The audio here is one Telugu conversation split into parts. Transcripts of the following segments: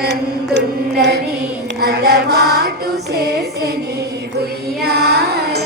ఆత్మనందుండని అలవాటు చేసెని ఉయ్యాల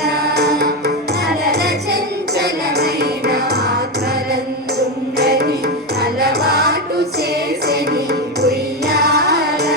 అలల చంచలమైన ఆత్మనందుండని అలవాటు చేసెని ఉయ్యాల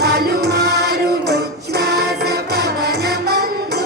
పలుమారు ఉచ్ఛ్వాస పవనమందుండని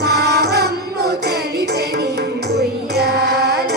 భావము తెలిపెని ఉయ్యాల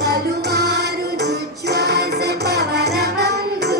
పలుమారు ఉచ్ఛ్వాస పవనమందుండని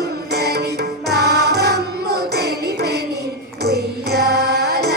భావము తెలిపెని ఉయ్యాల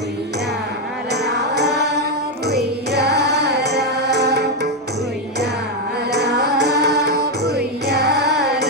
ఉయ్యాల ఉయ్యాల ఉయ్యాల ఉయ్యాల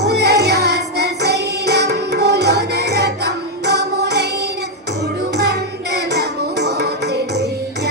ఉదయాస్త శైలంబులొన రకంబములైన ఉడుమండలము మోచెనుయ్యాల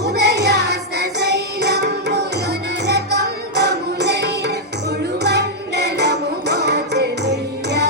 ఉదయాస్త శైలంబులొన రకంబములైన ఉడుమండలము మోచెనుయ్యాల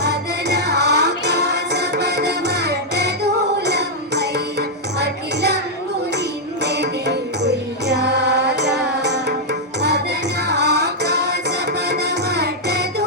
పదన ఆకాశ పదమడ్డదూలంపైన అఖిలంబు నిండెని ఉయ్యాల పదన ఆకాశ పదమడ్డదూలంపైన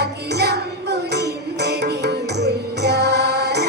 అఖిలంబు నిండెని ఉయ్యాల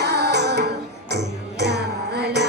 ఉయ్యాల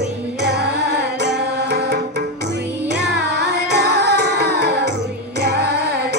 ఉయ్యాల ఉయ్యాల ఉయ్యాల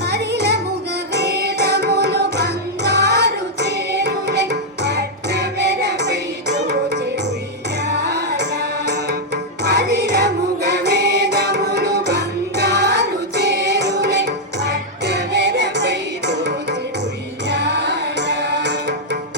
హరిలముగ వేదములు బంగారు చేరులై పట్టవెరపై తోచె ఉయ్యాల హరిలముగ వేదములు బంగారు చేరులై పట్టవెరపై తోచె ఉయ్యాల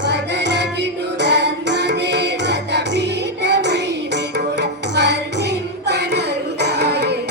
వదలకిటు ధర్మదేవత పీఠమై విగుణ వర్ణింపనరుదాయె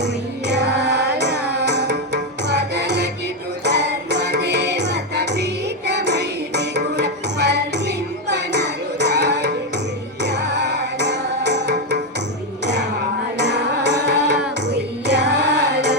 ఉయ్యాల వదలకిటు ధర్మదేవత పీఠమై విగుణ వర్ణింపనరుదాయె ఉయ్యాల ఉయ్యాల ఉయ్యాల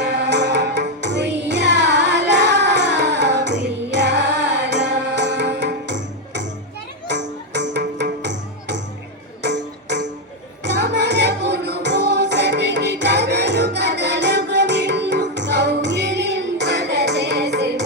ఉయ్యాల ఉయ్యాల కమలపును పూసతికి కదలు కదలగ నిన్ను కౌగిలింపగజేసె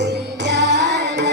ఉయ్యాల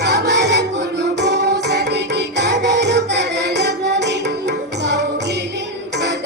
కమలపును పూసతికి కదలు కదలగ నిన్ను కౌగిలింపగజేసె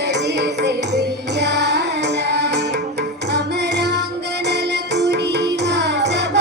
ఉయ్యాల అమరాంగనలకు నీ హాసభావ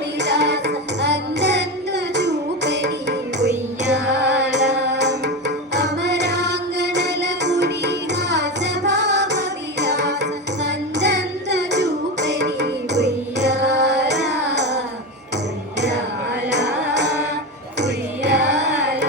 విలాస అందందు చూపెని ఉయ్యాల అమరాంగనలకు నీ హాసభావ విలాస అందందు చూపెని ఉయ్యాల ఉయ్యాల ఉయ్యాల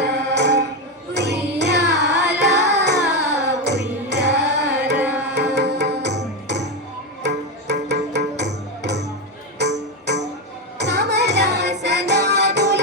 ఉయ్యాల ఉయ్యాల కమలాసనాదులకు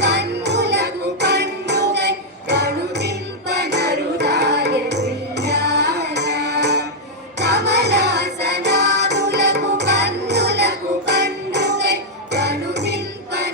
కన్నులకు పండుగై కనుదింపనరుదాయె ఉయ్యాల కమలాసనాదులకు కన్నులకు పండుగై కనుదింపనరుదాయె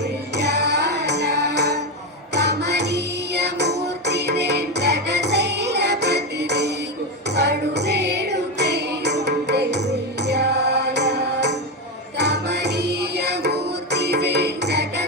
ఉయ్యాల కమనీయ మూర్తి వెంకటశైలపతి నీకు కడువేడుకై ఉండే ఉయ్యాల కమనీయ మూర్తి వెంకటశైలపతి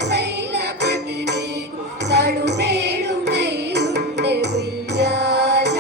నీకు కడువేడుకై ఉండే ఉయ్యాల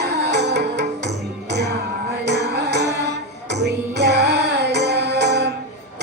ఉయ్యాల ఉయ్యాల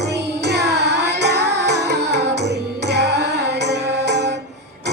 ఉయ్యాల ఉయ్యాల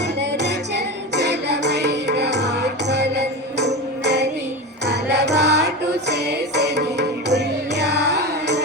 అలర చంచలమైన ఆత్మలందుండని అలవాటు చేసెని ఉయ్యాల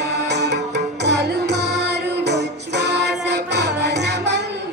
పలుమారు ఉచ్ఛ్వాస పవనమందుండని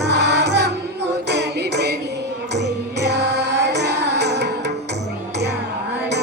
భావము తెలిపెని ఉయ్యాల ఉయ్యాల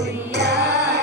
ఉయ్యాల